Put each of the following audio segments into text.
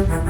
Hi,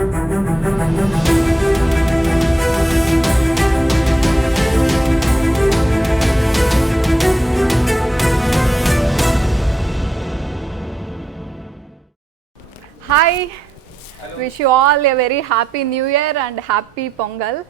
wish you all a very happy new year and happy Pongal.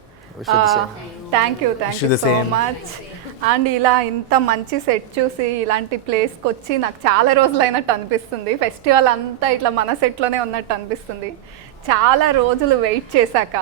Thank you so much. And ఇలా ఇంత మంచి set చూసి ఇలాంటి ప్లేస్కి వచ్చి నాకు చాలా రోజులైనట్టు అనిపిస్తుంది. ఫెస్టివల్ అంతా ఇట్లా మన సెట్లోనే ఉన్నట్టు అనిపిస్తుంది. చాలా రోజులు వెయిట్ చేశాక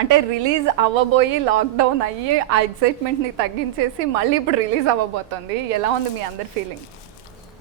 అంటే రిలీజ్ అవ్వబోయి లాక్డౌన్ అయ్యి ఆ ఎక్సైట్మెంట్ని తగ్గించేసి మళ్ళీ ఇప్పుడు రిలీజ్ అవ్వబోతుంది. ఎలా ఉంది మీ అందరి ఫీలింగ్?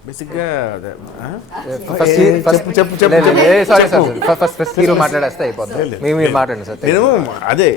బేసిక్గా మాట్లాడేస్తే అయిపోతుంది. మీరు మాట్లాడండి సార్. నేను అదే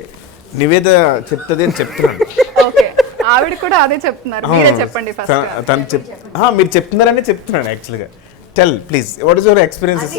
నివేద చెప్తుంది అని చెప్తున్నాను. ఓకే, ఆవిడ కూడా అదే చెప్తున్నారు. మీరే చెప్పండి ఫస్ట్. తను మీరు చెప్తున్నారని చెప్తున్నాను యాక్చువల్గా. Tell please, what is your experiences?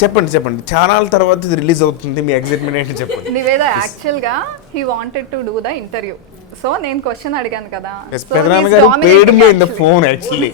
చెప్పండి. చాలా తర్వాత ఇది రిలీజ్ అవుతుంది, మీ ఎక్సైట్మెంట్ ఏంటి చెప్పండి. నివేద యాక్చువల్గా he wanted to do the interview. So నేను క్వశ్చన్ అడిగాను కదా. పెదనాన్న గారు paid me in the phone actually.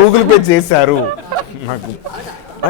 Google pay చేశారు నాకు.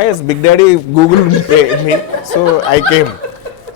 yes, big daddy Google pay me, so I came.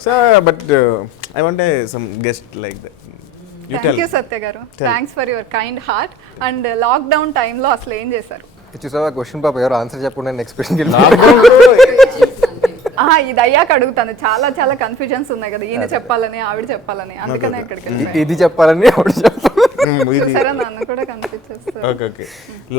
So but I want some guest like that. Thank you Satya garu. Thanks for your kind heart. And lockdown time lo aslu em chesaru? చూసావా question పాప ఎవరు answer చెప్పకుండా next question ఇది అయ్యాక అడుగుతాను. చాలా confusions ఉన్నాయి కదా, ఈయన చెప్పాలని ఆవిడ చెప్పాలని, అందుకనే ఇక్కడికి ఇది చెప్పాలని ఆవిడ చెప్పాలి. సరే, నన్ను కూడా కన్ఫ్యూజ్ చేస్తారు. ఓకే,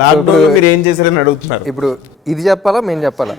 లాక్డౌన్ మీరు ఏం చేశారని అడుగుతున్నారు. ఇప్పుడు ఇది చెప్పాలా మేము చెప్పాలా?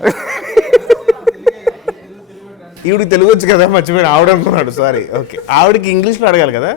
ఈవిడికి తెలుగు వచ్చు కదా, మర్చిపోయిన ఆవిడ అనుకున్నాడు. సారీ. ఓకే, ఆవిడకి ఇంగ్లీష్లో అడగాలి కదా.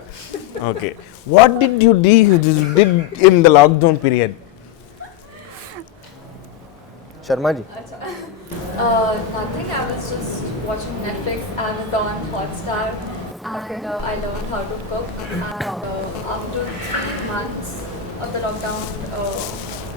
Okay, what did you did in the lockdown period? Sharmaji. Nothing. I was just watching Netflix, Amazon, Hotstar, and I learned how to cook. And after 3 months of the lockdown,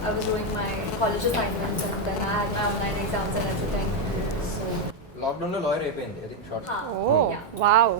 I was doing my college assignments, and then I had my online exams and everything. So lockdown లో lawyer అయిపోయింది. అది short. Oh wow.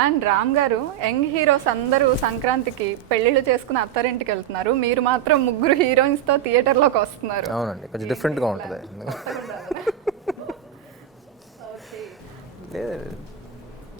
And Ram garu, young heroes అందరూ సంక్రాంతికి పెళ్లిళ్ళు చేసుకుని అత్తారింటికి వెళ్తున్నారు. మీరు మాత్రం 3 హీరోయిన్స్తో థియేటర్లోకి వస్తున్నారు. అవునండి, కొంచెం డిఫరెంట్గా ఉంటుంది.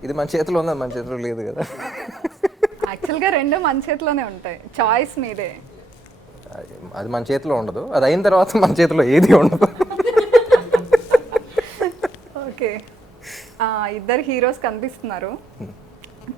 ఇది మన చేతిలో ఉంది, మన చేతిలో లేదు కదా. యాక్చువల్గా 2 మన చేతిలోనే ఉంటాయి, చాయిస్ మీదే. అది మన చేతిలో ఉండదు, అది అయిన తర్వాత మన చేతిలో ఏది ఉండదు. ఓకే, ఇద్దరు హీరోస్ కనిపిస్తున్నారు,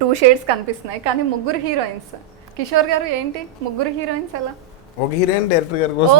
2 షేడ్స్ కనిపిస్తున్నాయి, కానీ 3 హీరోయిన్స్. కిషోర్ గారు ఏంటి 3 హీరోయిన్స్ ఎలా? ఒక హీరోయిన్ డైరెక్టర్ గారి కోసం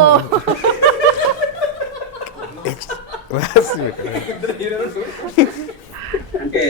అంటే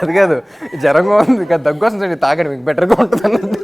అది కాదు, జ్వరంగా ఉంది కదా, దగ్గు వస్తుంది, తాగండి మీకు బెటర్గా ఉంటుంది అన్నది.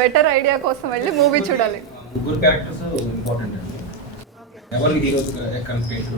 బెటర్ ఐడియా కోసం వెళ్ళి మూవీ చూడాలి. 3 క్యారెక్టర్స్ ఇంపార్టెంట్ అండి. ఎవరి హీరోస్ కన్ఫ్లిక్ట్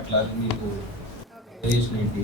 అట్లా మీకు వేరియేషన్ ఏంటి,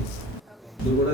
ఇది కూడా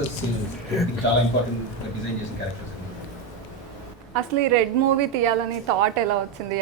చాలా ఇంపార్టెంట్ డిజైన్ చేసిన క్యారెక్టర్స్. అసలు ఈ రెడ్ మూవీ తీయాలని థాట్ ఎలా వచ్చింది?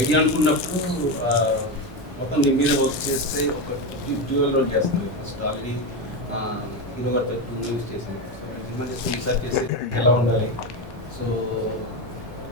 ఐడియా అనుకున్నప్పుడు మొత్తం దీని మీద వర్క్ చేస్తే ఒక డ్యూయల్ రోల్ చేస్తుంది. ఫస్ట్ ఆల్రెడీ హీరో గారితో 2 మూవీస్ చేశాను. సో సినిమా చేసి రీసెర్చ్ చేసి ఎలా ఉండాలి. సో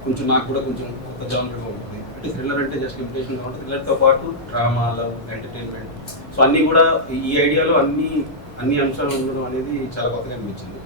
కొంచెం నాకు కూడా కొంచెం కొత్త జానర్గా ఉంటుంది. అంటే థ్రిల్లర్ అంటే జస్ట్ ఇంప్రెషన్గా ఉంటుంది. థ్రిల్లర్తో పాటు డ్రామా, లవ్, ఎంటర్టైన్మెంట్, సో అన్నీ కూడా ఈ ఐడియాలో అన్ని అంశాలు ఉండడం అనేది చాలా కొత్తగా అనిపించింది.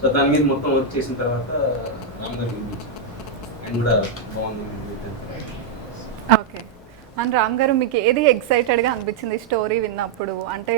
సో దాని మీద మొత్తం వర్క్ చేసిన తర్వాత రామ్ గారికి అనిపించింది అండ్ కూడా బాగుంది. ఓకే, అండ్ రామ్ గారు మీకు ఏది ఎక్సైటెడ్గా అనిపించింది స్టోరీ విన్నప్పుడు? అంటే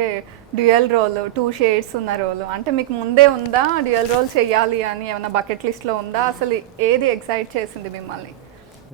డ్యూయల్ రోల్, 2 షేడ్స్ ఉన్న రోల్, అంటే మీకు ముందే ఉందా డ్యూయల్ రోల్ చేయాలి అని ఏమైనా బకెట్ లిస్ట్లో ఉందా? అసలు ఏది ఎక్సైట్ చేసింది మిమ్మల్ని?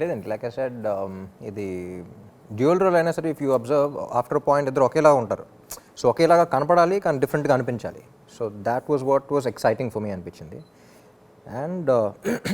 లేదండి, లైక్ ఐ సెడ్, ఇది డ్యూయల్ రోల్ అయినా సరే if you observe after point ఇద్దరు ఒకేలాగా ఉంటారు. సో ఒకేలాగా కనపడాలి కానీ డిఫరెంట్గా అనిపించాలి. So that was what was exciting for me అనిపించింది. And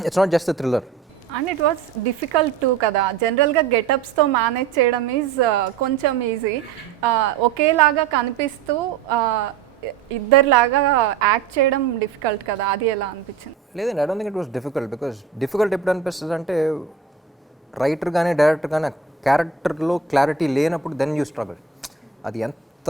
it's not just thriller. And it was difficult to కదా, జనరల్గా గెటప్స్తో మేనేజ్ చేయడం ఈజ్ కొంచెం ఈజీ. ఒకేలాగా కనిపిస్తూ ఇద్దరిలాగా యాక్ట్ చేయడం డిఫికల్ట్ కదా, అది ఎలా అనిపించింది? లేదండి, I don't think it was difficult. Because difficult ఎప్పుడు అనిపిస్తుంది అంటే రైటర్ కానీ డైరెక్టర్ కానీ క్యారెక్టర్లో క్లారిటీ లేనప్పుడు దెన్ యూ స్ట్రగుల్. అది ఎంత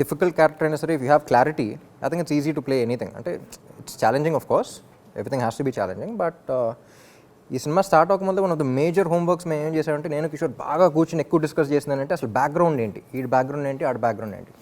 డిఫికల్ట్ క్యారెక్టర్ అయినా సరే if you have clarity, I think it's easy to play anything. అంటే it's challenging of course, everything has to be challenging. But ఈ సినిమా స్టార్ట్ అవ్వకముందు one of the major homeworks మేము ఏం చేసామంటే, నేను కిషోర్ బాగా కూర్చొని ఎక్కువ డిస్కస్ చేసిందంటే అసలు బ్యాక్గ్రౌండ్ ఏంటి, ఈ బ్యాక్గ్రౌండ్ ఏంటి, ఆడ బ్యాక్గ్రౌండ్ ఏంటి.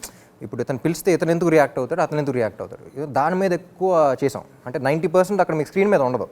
ఇప్పుడు ఇతను పిలిస్తే ఇతను ఎందుకు రియాక్ట్ అవుతాడు, అతను ఎందుకు రియాక్ట్ అవుతాడు, దాని మీద ఎక్కువ చేసాం. అంటే 90% అక్కడ మీకు స్క్రీన్ మీద ఉండదు,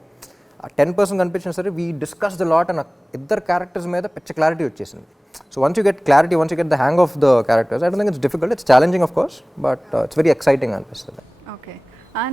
ఆ 10% కనిపించినా సరే we discuss the lot and ఇద్దరు క్యారెక్టర్స్ మీద పిచ్చ క్లారిటీ వచ్చేసింది. So once you get clarity, once you get the hang of the characters, I don't think it's difficult, it's challenging of course, but it's very exciting అనిపిస్తుంది. Okay.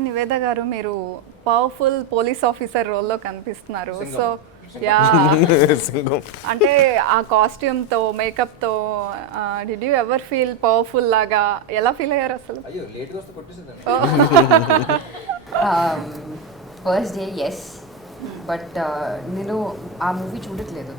Niveda గారు, మీరు powerful police officer రోల్లో కనిపిస్తున్నారు. So ya, అంటే ఆ కాస్ట్యూమ్తో మేకప్తో did you ever feel powerful లాగా? ఎలా ఫీల్ అయ్యారు అసలు? ఫస్ట్ డే ఎస్, బట్ నేను ఆ మూవీ చూడట్లేదు,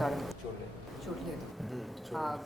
చూడలేదు.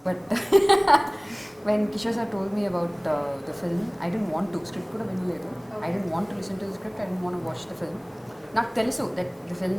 But when Kishore sir told me about the film, I didn't want to, script kuda vinaledu, I didn't want to listen to the script, I didn't want to watch the film. నాకు తెలుసు that the film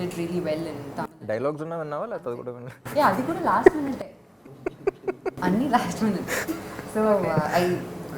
did really well in Tamil. Dialogues ఉన్నా విన్నావా లేకపోతే అది కూడా విన్నా? Yeah, అది కూడా లాస్ట్ మినిట్, అన్నీ last minute. So I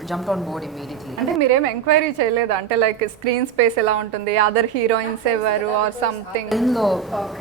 jumped on board immediately. అంటే మీరేం ఎంక్వైరీ చేయలేదా? అంటే లైక్ స్క్రీన్ స్పేస్ ఎలా ఉంటుంది, అదర్ హీరోయిన్స్ ఎవరు or something? Tadamlo,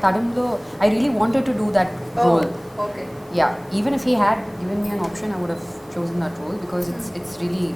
Tadamlo, I really wanted to do that role. Okay. Yeah, even if he had given me an option, I would have chosen that role because it's really,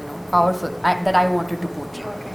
you know, powerful, that I wanted to portray. Okay.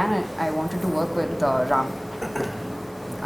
And I wanted to work with Ram.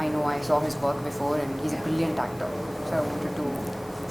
I know I saw his work before and he's a brilliant actor, so I wanted to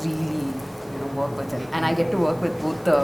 really, you know, work with him, and I get to work with both the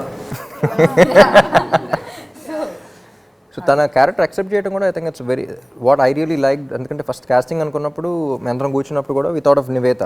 so తన character accept చేయడం కూడా I think it's very what I really like. ఎందుకంటే first casting అనుకున్నప్పుడు మేమందరం కూర్చున్నప్పుడు కూడా we thought of Nivetha,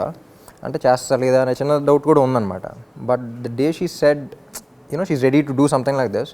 అంటే చేస్తా లేదా అనే చిన్న డౌట్ కూడా ఉందన్నమాట. But the day she said, you know, she's ready to do something like this,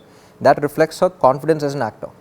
that reflects her confidence as an actor.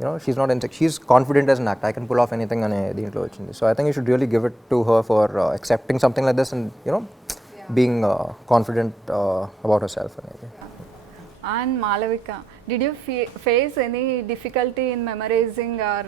You know, she's not insecure, she's confident as an actor, I can pull off anything అనే దీంట్లో వచ్చింది. So I think you should really give it to her for accepting something like this and, you know, being confident about herself అనేది. And Malavika, did you face any difficulty in memorizing or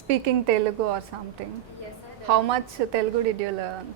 speaking Telugu or something? Yes, I did. How much Telugu did you learn?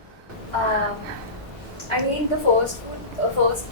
I mean, the first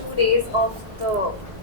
2 days of the,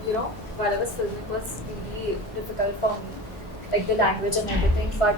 you know, while I was filming was really difficult for me, like the language and everything. But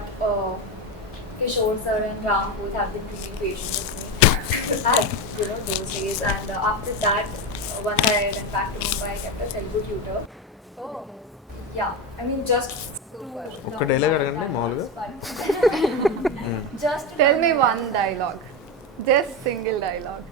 Kishore sir and Ram both have been really patient with me at, you know, those days. And after that, once I went back to Mumbai, I kept a Telugu tutor. Oh, Yeah, I mean, just super. ఒక్క dialogue అడగండి మామూలుగా. just to Tell learn me the one dialogue, just single dialogue.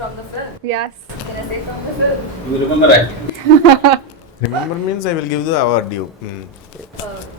from the film. Yes. Can I say from the film? You remember acting? Remember means I will give the award you.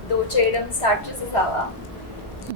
దో చేయడం start చేసేసావా?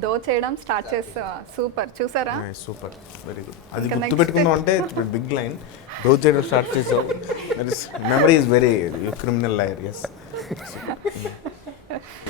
దో చేయడం start చేస్తా. Super. చూసారా? Super, very good. అది ఇంకా గుర్తుపెట్టుకుందాం అంటే బిగ్ లైన్. దో చేయడం స్టార్ట్ చేసావు. Memory is very criminal liar. Yes.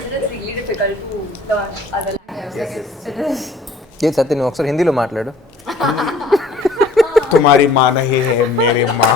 It is really difficult to learn other languages. It is. ఏ సత్య, నువ్వు ఒకసారి హిందీలో మాట్లాడు. తుమారీ మా నహీ హై మేరే మా.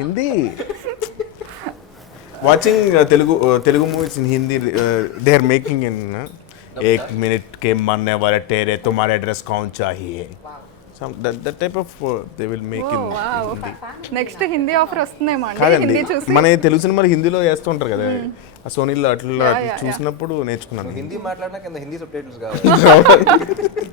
Hindi watching Telugu movies in Hindi, they are making in 1 minute के मरने वाले तेरे तुम्हारा एड्रेस कौन चाहिए, some that type of they will make in Hindi. Next Hindi offer వస్తుందేమో అండి. కాదండి, హిందీ చూసి మన తెలుగు సినిమాలు హిందీలో వేస్తూ ఉంటారు కదా, ఆ సోనీలో అట్లా చూసినప్పుడు నేర్చుకున్నాను. హిందీ మాట్లాడినా కింద హిందీ సబ్ టైటిల్స్ కావాలి.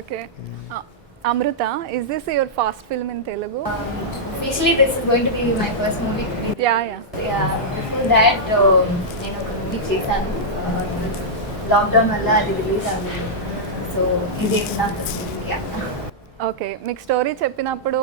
Okay. Amrita, is this your first film in Telugu? Officially, this is going to be my first movie. Yeah. Yeah. Before that, నేను ఒక మూవీ చేశాను. లాక్డౌన్ వల్ల అది రిలీజ్ అవ్వలేదు. సో ఇది నా ఫస్ట్ మూవీ. ఓకే, మీకు స్టోరీ చెప్పినప్పుడు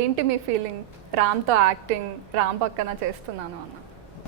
ఏంటి మీ ఫీలింగ్? రామ్తో యాక్టింగ్, రామ్ పక్కన చేస్తున్నాను అన్న.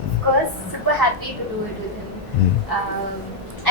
Of course, super happy to do it with him.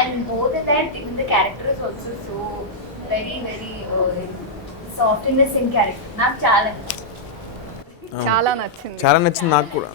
And more than that, even the character is also so very, very soft in the same character. నాకు చాలా చాలా నచ్చింది. చాలా నచ్చింది నాకు కూడా.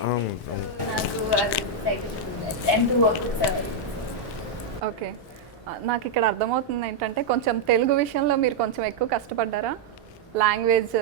నాకు అది excited to do that and to work with sir. Okay, నాకు ఇక్కడ అర్థమవుతుంది ఏంటంటే కొంచెం తెలుగు విషయంలో మీరు కొంచెం ఎక్కువ కష్టపడ్డారా? లాంగ్వేజ్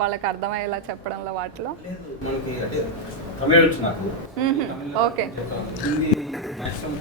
వాళ్ళకి అర్థమయ్యేలా చెప్పడంలో వాటిలో. మనకి అంటే తమిళ వచ్చు నాకు. Okay. Hindi maximum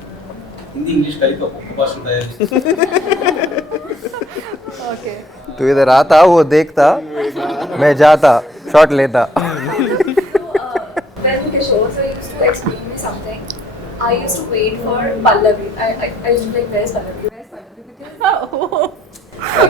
Hindi English కలిపి ఒక్కొక్క భాష తయారు. ఓకే. तू इधर आता वो देखता मैं जाता शॉट लेता. When Kishore sir used to explain me something, I used to wait for Pallavi. I used to be like, where's Pallavi? Where's Pallavi?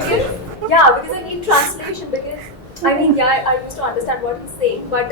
Because because I need translation. Because I mean, I used to understand what he's saying, but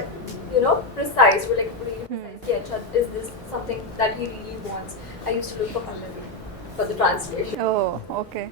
you know, precise. We're like really precise. Yeah, is this something that he really wants? I used to look for Pallavi for the translation. Oh okay.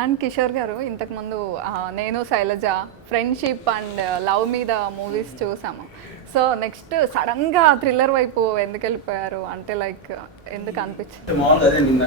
And Kishore garu ఇంతకుముందు నేను Shailaja friendship and love మీద movies చూసాము. So next సడన్గా thriller వైపు ఎందుకు వెళ్ళిపోయారు అంటే like ఎందుకు అనిపించింది? అంటే మామూలుగా అదే నిన్న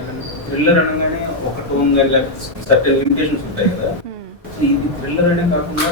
థ్రిల్లర్ అనగానే ఒక టోన్ కానీ లేక సర్టెన్ లిమిటేషన్స్ ఉంటాయి కదా. సో ఇది థ్రిల్లర్ అనే కాకుండా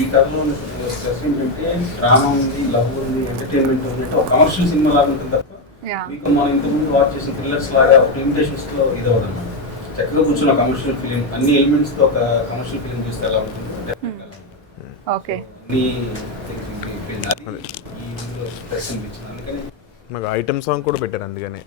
ఈ కథలో ఉన్న స్ట్రెస్ ఏంటంటే డ్రామా ఉంది, లవ్ ఉంది, ఎంటర్టైన్మెంట్ ఉంది, అంటే ఒక కమర్షియల్ సినిమా లాగా ఉంటుంది తప్ప మీకు మనం ఇంతకుముందు వాచ్ చేసిన థ్రిల్లర్స్ లాగా ఒక లిమిటేషన్స్లో ఇది అవ్వదు. చక్కగా కూర్చున్న కమర్షియల్ ఫిలిం అన్ని ఎలిమెంట్స్తో ఒక కమర్షియల్ ఫిలిం చూస్తే ఎలా ఉంటుంది. ఓకే. మాకు ఐటమ్ సాంగ్ కూడా పెట్టారు, అందుకని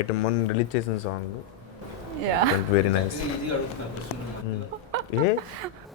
ఐటమ్ మొన్న రిలీజ్ చేసిన సాంగ్ వెరీ నైస్.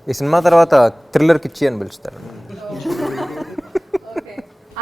ఈ సినిమా తర్వాత థ్రిల్లర్ కిచ్చి అని పిలుస్తారు.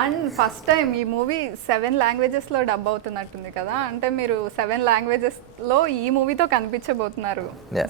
అండ్ ఫస్ట్ టైం ఈ మూవీ 7 లాంగ్వేజెస్లో డబ్ అవుతున్నట్టుంది కదా, అంటే మీరు 7 లాంగ్వేజెస్లో ఈ మూవీతో కనిపించబోతున్నారు.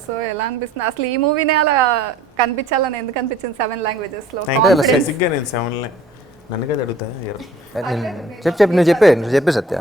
సో ఎలా అనిపిస్తుంది అసలు ఈ మూవీనే అలా కనిపించాలని ఎందుకు అనిపించింది 7 లాంగ్వేజెస్లో? బేసిక్గా నేను 7 నన్ను కదా అడుగుతా. చెప్పు నువ్వు చెప్పే సత్య.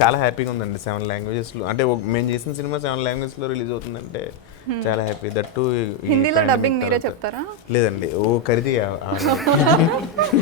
చాలా హ్యాపీగా ఉందండి 7 లాంగ్వేజెస్లో. అంటే మేము చేసిన సినిమా 7 లాంగ్వేజ్లో రిలీజ్ అవుతుందంటే చాలా హ్యాపీ. దట్టు హిందీలో డబ్బింగ్ మీరే చెప్తారా? లేదండి, ఓ ఖరీదు.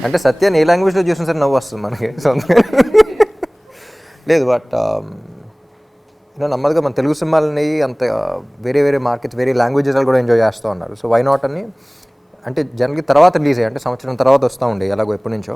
అంటే సత్యాన్ని ఏ లాంగ్వేజ్లో చూసిన సరే నవ్వు వస్తుంది మనకి. లేదు బట్ నమ్మదిగా మన తెలుగు సినిమాలని అంత వేరే వేరే మార్కెట్స్ వేరే లాంగ్వేజెస్ కూడా ఎంజాయ్ చేస్తూ ఉన్నారు. సో వై నాట్ అని అంటే జనరల్గా తర్వాత రిలీజ్ అయ్యాయి, అంటే సంవత్సరం తర్వాత వస్తూ ఉండే ఎలాగో ఎప్పటి నుంచో.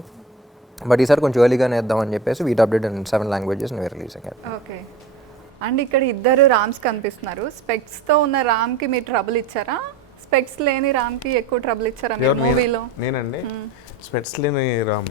బట్ ఈసారి కొంచెం ఎర్లీగానే వేద్దామని చెప్పేసి we dubbed in 7 languages release అయ్యాయి. ఓకే. అండ్ ఇక్కడ ఇద్దరు రామ్స్ కనిపిస్తున్నారు. స్పెక్స్తో ఉన్న రామ్కి మీరు ట్రబుల్ ఇచ్చారా? స్పెక్స్ లేని రామ్కి ఎక్కువ ట్రబుల్ ఇచ్చారా మీరు మూవీలో? నేనండి స్పెక్స్ లేని రామ్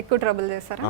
ఎక్కువ ట్రబుల్ చేశారా?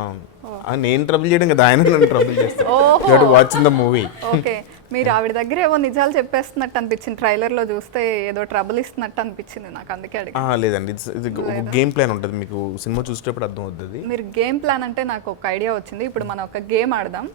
నేను ట్రబుల్ చేయడం కదా, ఆయన నన్ను ట్రబుల్ చేస్తాను. Watching the movie. ఓకే. మీరు ఆవిడ దగ్గర ఏవో నిజాలు చెప్పేస్తున్నట్టు అనిపించింది, ట్రైలర్లో చూస్తే ఏదో ట్రబుల్ ఇస్తున్నట్టు అనిపించింది నాకు, అందుకే అడిగి. లేదండి, ఇది గేమ్ ప్లాన్ ఉంటుంది, మీకు సినిమా చూసేటప్పుడు అర్థం అవుతుంది. మీరు గేమ్ ప్లాన్ అంటే నాకు ఒక ఐడియా వచ్చింది. ఇప్పుడు మనం ఒక గేమ్ ఆడదాం.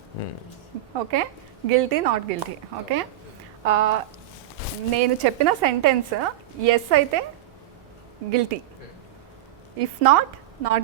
Okay, guilty not guilty. Okay, నేను చెప్పిన సెంటెన్స్ ఎస్ అయితే గిల్టీ, ఇఫ్ నాట్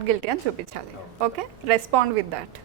గిల్టీ అని చూపించాలి. Okay, respond with that.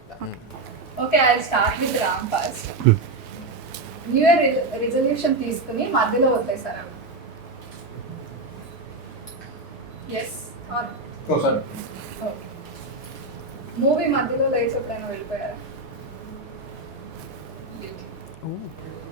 Okay, I will start with Ram first. New year resolution తీసుకుని మధ్యలో వదిలేసారా? ఎస్ ఆర్ మూవీ మధ్యలో లేచి ఎప్పుడైనా వెళ్ళిపోయారా?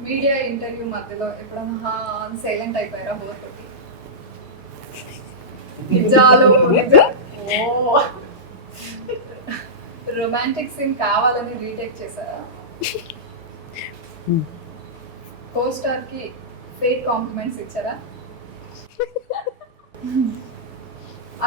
మీడియా ఇంటర్వ్యూ మధ్యలో ఎప్పుడైనా సైలెంట్ అయిపోయారా? బోర్కొట్టి నిజాలు రొమాంటిక్ సీన్ కావాలని రీటేక్ చేశారా? కో స్టార్ కి ఫేక్ కాంప్లిమెంట్స్ ఇచ్చారా?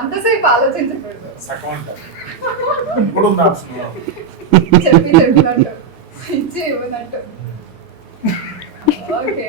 అంతసేపు ఆలోచించకూడదు, చెప్పినట్టు ఇచ్చి ఇవ్వనట్టు. ఓకే,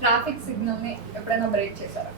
ట్రాఫిక్ సిగ్నల్ ని ఎప్పుడైనా బ్రేక్ చేశారా?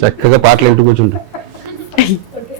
చక్కగా పాటలు వింటూ కూర్చుంటా. ఓకే,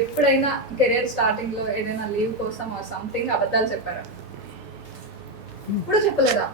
ఎప్పుడైనా కెరియర్ స్టార్టింగ్ లో ఏదైనా లీవ్ కోసం ఆర్ సంథింగ్ అబద్ధాలు చెప్పారా? ఇప్పుడు చెప్పలేదా?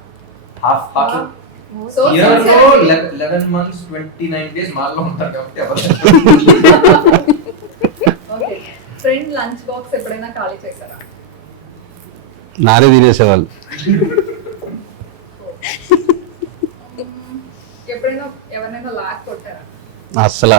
సో 11 months 29 days మాల్లో ఉంటారు కాబట్టి ఓకే, ఫ్రెండ్ లంచ్ బాక్స్ ఎప్పుడైనా ఖాళీ చేశారా? నారే తినేసేవాళ్ళు. ఎప్పుడైనా ఎవరైనా లాక్ కొట్టారా? అస్సలా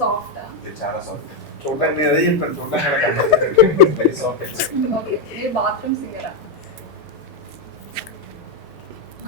సాఫ్ట్. చాలా సాఫ్ట్. చూడండి, అదే చెప్పాను, ఓకే, మీరు బాత్రూమ్ సింగరా?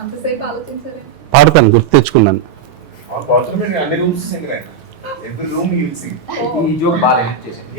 అంతసేపు ఆలోచించారు? పాడతాను, గుర్తు తెచ్చుకున్నాను. అన్ని రూమ్స్ సింగర్ అయినా every room you will sing. ఈ జోక్ బాగా హిట్ చేసింది.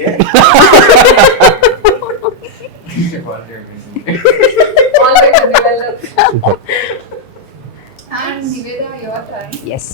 And Niveda, your turn. Yes.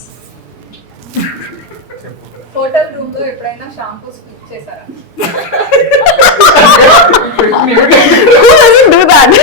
Hotel room లో ఎప్పుడైనా షాంపూ స్కిప్ చేశారా? దాట్.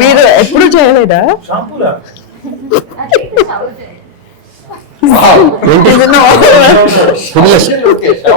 మీరు ఎప్పుడు చేయలేదా? I think the shower gel.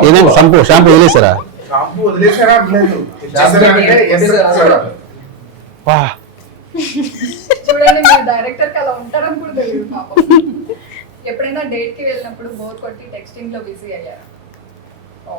ఏదైనా షాంపూ వదిలేసారా? షాంపూ వదిలేసారా అనలేదు. ఇచ్చేసారంటే yes సార్. వా, చూడండి మీరు డైరెక్టర్ కి అలా ఉంటారని కూడా తెలియదు పాపం. ఎప్పుడైనా డేట్ కి వెళ్ళినప్పుడు బోర్ కొట్టి టెక్స్టింగ్ లో బిజీ అయ్యారా? ఓ,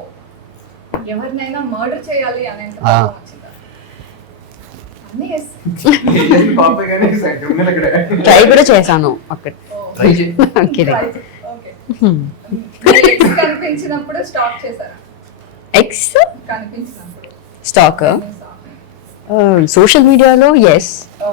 ఎవరినైనా మర్డర్ చేయాలి అనేంత కోపం వచ్చిందా? అన్నీ yes. ట్రై కూడా చేశాను అక్కడ. ఓ, Okay. okay. Ex కనిపించినప్పుడు స్టాప్ చేశారా? ఎక్స్ కనిపించినప్పుడు స్టాక్ సోషల్ మీడియాలో ఎస్, ఓ,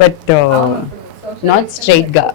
బట్ అవును, ఇప్పుడు social నాట్ media స్ట్రైట్ గా.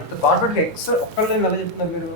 అంత కాన్ఫిడెంట్ ఎక్స్ ఒక్కళ్ళే ఎలా చెప్తున్నారు మీరు?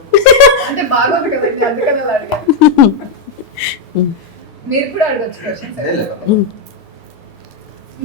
అంటే బాగోదు కదండి, అందుకని అలా అడిగాను. మీరు కూడా అడగచ్చు క్వశ్చన్స్.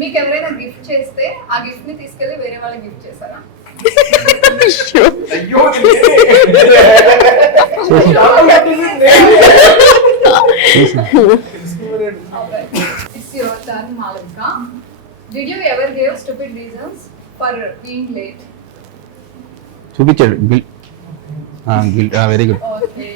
మీకు ఎవరైనా గిఫ్ట్ చేస్తే ఆ గిఫ్ట్ ని తీసుకెళ్లి వేరే వాళ్ళకి గిఫ్ట్ చేశారా? అయ్యో It's your turn, Malika. Did you ever give stupid reasons for being late? చూపించాడు bill. Very good. Okay.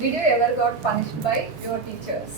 Did you ever got punished by your teachers?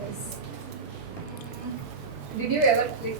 Yes. Did you ever click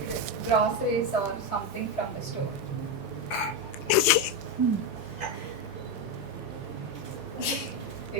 groceries or something from the store?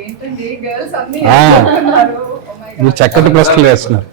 ఏంటండి girls అన్ని చెప్తున్నారు. Oh my మీరు God. చక్కటి ప్రశ్నలు వేస్తున్నారు.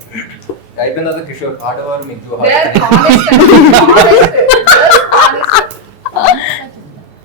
అయిపోయిన తర్వాత కిషోర్ ఆడవారు మీకు They are honest అండి. Honest. Girls honest.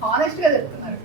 Honest గా చెప్తున్నారు.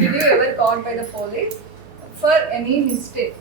Did you ever caught by the police for any mistake?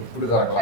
ఎప్పుడు కావాలి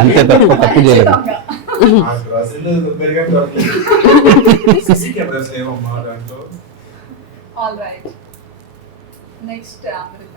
అంతే, తప్పు చేయలేదు. ఆ గ్రాసరీలో దుబ్బరిగా దొరకలేదు. సీసీ కెమెరాస్ లేవమ్మా దాంట్లో. All right. నెక్స్ట్ అమృత.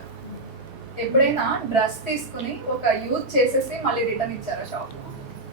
ఎప్పుడైనా డ్రెస్ తీసుకుని ఒక యూజ్ చేసేసి మళ్ళీ రిటర్న్ ఇచ్చారా షాప్?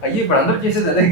అయ్యి ఇప్పుడు అందరూ చేసేది అదే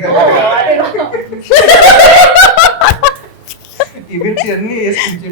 ఈవెంట్స్ అన్ని వేసుకుంటే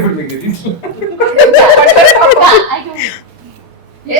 ఇప్పుడు మీకు I don't.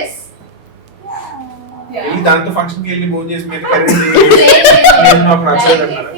ఎస్. ఈ దాంట్లో ఫంక్షన్ కి వెళ్ళి భోజనం చేసి మీద కర్రీ నేను నాకు నచ్చలేదు అన్నారు.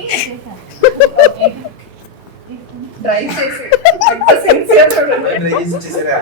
డ్రైవ్ చేసి ఎంత సిన్సియర్ చూడండి. ట్రై చేసి చేసారా?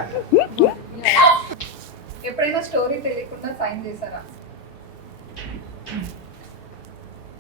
ఎప్పుడైనా స్టోరీ తెలియకుండా సైన్ చేశారా?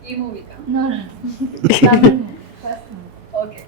ఈ మూవీకా? No, no. Okay.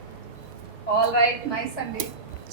All right, nice అండి.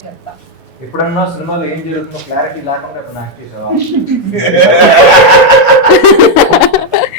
చెప్తా. ఎప్పుడన్నా సినిమాలో ఏం జరుగుతుందో క్లారిటీ లేకుండా ఎప్పుడు యాక్ట్ చేసావా?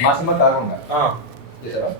మా సినిమా కాకుండా చేసావా?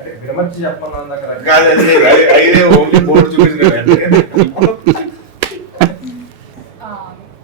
అరే విరమర్చి చెప్పమన్నా దగ్గర కాదు, అదే ఓన్లీ బోర్డు చూపించిన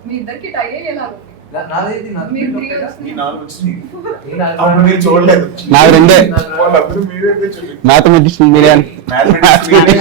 మీ ఇద్దరికి టై అయ్యేలాగుంది. నాదేది మీరు three years ఈ నాలుగు వచ్చినాయి. అప్పుడు మీరు చూడలేదు. నాకు రెండే. వాళ్ళందరూ మీరే చూపించారు. మ్యాథమెటిక్స్ మీరే అని. మ్యాథమెటిక్స్ మీరే,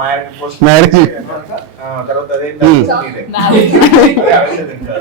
మ్యాథ్స్ ఫస్ట్ మ్యాథ్స్. తర్వాత అదే మీరే. Marriage. అదే అడగలేదు ఇంకా.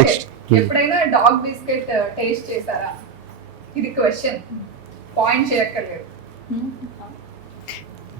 Next. ఎప్పుడైనా డాగ్ బిస్కెట్ టేస్ట్ చేశారా? ఇది క్వశ్చన్, పాయింట్ చేయక్కర్లేదు.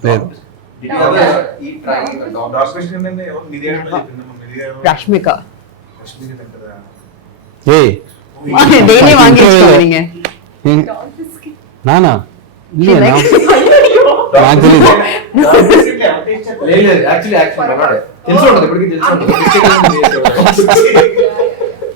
లేదు. ఈ ట్రై డాగ్ ఫిష్ ఏంటంటే ఎవరు మీదే చెప్పిందమ్మా, మీదే రష్మిక రష్మిక తింటదా? ఏ డైలీ వాంగేసుకోవడీங்க. డాగ్ బిస్కెట్ నానా She likes- నాకు తెలీదు. డాగ్ బిస్కెట్ ఎవరు టేస్ట్ చేస్తారు? లేదు యాక్చువల్లీ మనోడే తెలిసి ఉంటుంది ఇప్పటికీ తెలిసి ఉంటుంది.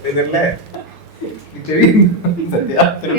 లేదంటే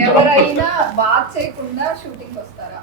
ఎవరైనా బాత్ చేయకుండా షూటింగ్ వస్తారా?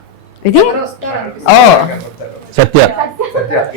ఇది ఎవరు వస్తారు ఓ అనిపిస్తుంది? సత్య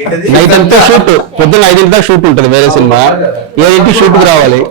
ఏంటది? నైట్ అంతా షూట్, పొద్దున్న 5 దాకా షూట్ ఉంటుంది వేరే సినిమా. 7 షూట్ కు రావాలి.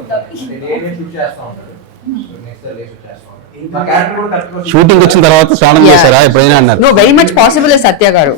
షూటింగ్ వచ్చిన తర్వాత స్నానం చేశారా ఎప్పుడైనా అన్నారు. No very much possible Satya garu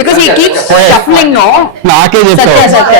because he keeps shuffling. No నాకే సత్య చెప్తావు. Satya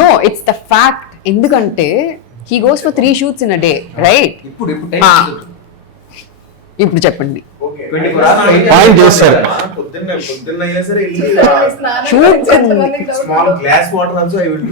no it's the fact. ఎందుకంటే he goes for 3 shoots in a day, right? ఇప్పుడు చెప్పండి. పాయింట్ చేస్తారు. పొద్దున్న అయినా సరే వెళ్ళి స్నానం Shoot గురించి ఎంతమందికి doubt స్మాల్ ఉందో. Glass water also I will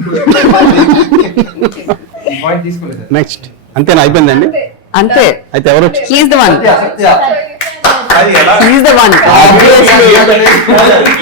point తీసుకోలేదు. నెక్స్ట్. అంతేనా, అయిపోయిందండి? అంతే. అయితే ఎవరు హీఈస్ ద వన్, అది ఎలా హీఈస్ ద వన్.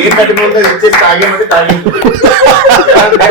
ఏ కట్టుకుంటే ఇచ్చేసి తాగేమంటే తాగేది.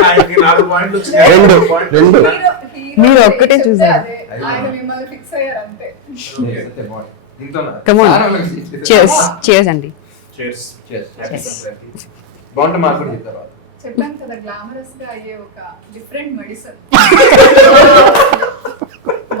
ఆయనకి 4 పాయింట్లు వచ్చినాయి. రెండు మీరు ఒక్కటే చూసారు. ఆయన మిమ్మల్ని ఫిక్స్ అయ్యారు అంతే. Come on. Cheers. Cheers అండి. బాగుంటే మాకు కూడా చెప్తారు. చెప్పాను కదా, గ్లామరస్ గా అయ్యే ఒక డిఫరెంట్ మెడిసిన్.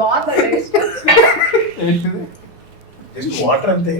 బాగుందా టేస్ట్? జస్ట్ వాటర్ అంతే.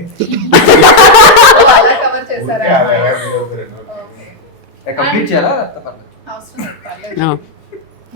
అలా కవర్ చేశారా? ఓకే. కంప్లీట్ చేయాలా? అవసరం లేదు, పర్లేదు. No.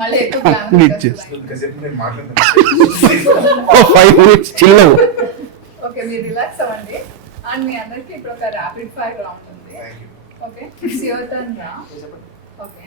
మళ్ళీ ఎక్కువ గ్లామరస్. ఇంతసేపు నేను మాట్లాడుతున్నాను. 5 minutes చిల్. ఓకే, మీరు రిలాక్స్ అవ్వండి. అండ్ మీ అందరికి ఇప్పుడు ఒక ర్యాపిడ్ ఫైర్ రౌండ్ ఉంది. ఓకే, ఇట్స్ యువర్ టర్న్ రా. ఓకే,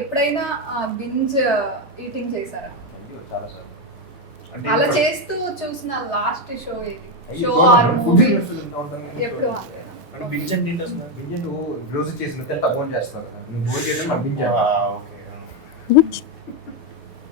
ఎప్పుడైనా బింజ్ ఈటింగ్ చేశారా? అలా చేస్తూ చూసిన లాస్ట్ షో ఏది? షో ఆర్ మూవీ ఎప్పుడు? రోజు చేసిన తప్పని చేస్తారు కదా, నువ్వు భోజనం చేయడం మాకు binge.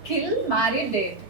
Kill, marry, date.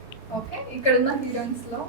Okay, ఇక్కడ ఉన్న హీరోయిన్స్ లో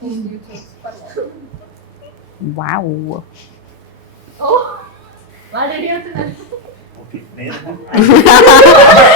who do you choose for love? Wow. What did you have to know?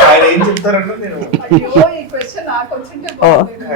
ఆయన ఏం చెప్తారంటే నేను అయ్యో, ఈ క్వశ్చన్ నాకు వచ్చింటే బాగుంది.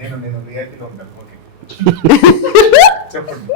నేను రియాలిటీలో ఉంటాను. ఓకే చెప్పండి.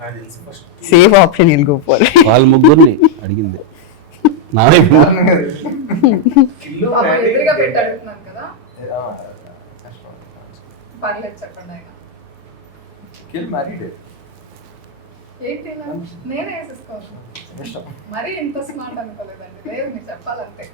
నాకు తెలిసి first Safe option you'll go for. వాళ్ళ ముగ్గురిని అడిగింది నా వైపు. కిల్లు పాపం మ్యారీ ఎదురుగా డేట్. పెట్టి అడుగుతున్నాను కదా, పర్లేదు చెప్పండి. ఆయన కిల్ మ్యారీడ్ ఏంటి ఇలా? నేనే వేసేసుకోవచ్చు. మరీ ఇంత స్మార్ట్ అనుకోలేదండి. లేదు, మీరు చెప్పాలంతే.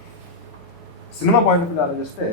సినిమా పాయింట్ ఆఫ్ వ్యూ ఆలోచిస్తే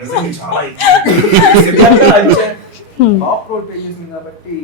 నిజంగా చాలా టాప్ రోల్ ప్లే చేసింది కాబట్టి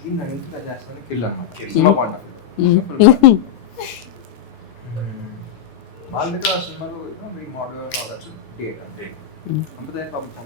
దీన్ని నేను ఎందుకు చేస్తాను కిల్ అన్నమాట. సినిమా పాయింట్ ఆఫ్ వ్యూ వాళ్ళ దగ్గర సినిమాలో మీ మోడల్ డేట్ అంటే అంతే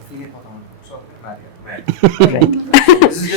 ఫీల్ అయిపోతాం. So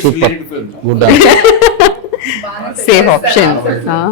super good. బాగానే Safe set option. చేస్తారు.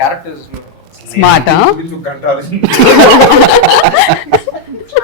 Characters Smart, huh? గంట ఆలోచన.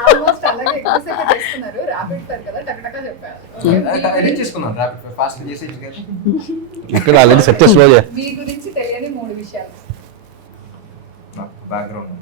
ఆల్మోస్ట్ అలాగే ఎక్కువసేపు చేస్తున్నారు. ర్యాపిడ్ ఫైర్ కదా, టకటకా చెప్పారు. ఎడిట్ చేసుకున్నాను ర్యాపిడ్ ఫాస్ట్ చేసేది కదా. ఇక్కడ ఆల్రెడీ సెట్ చేసి రోజే. మీ గురించి తెలియని 3 విషయాలు. నాకు బ్యాక్గ్రౌండ్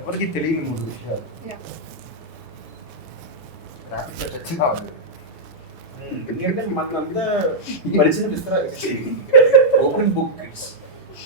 ఎవరికి తెలియని 3 విషయాలు. Yeah. ర్యాపిడ్ ఫైర్ వచ్చిందా ఎందుకంటే మాకు అంతా పరిచయం ఇస్తారా? Open book kids.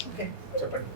ఓకే చెప్పండి.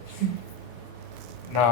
నా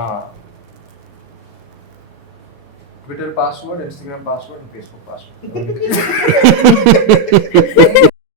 Twitter password, Instagram password, Facebook password.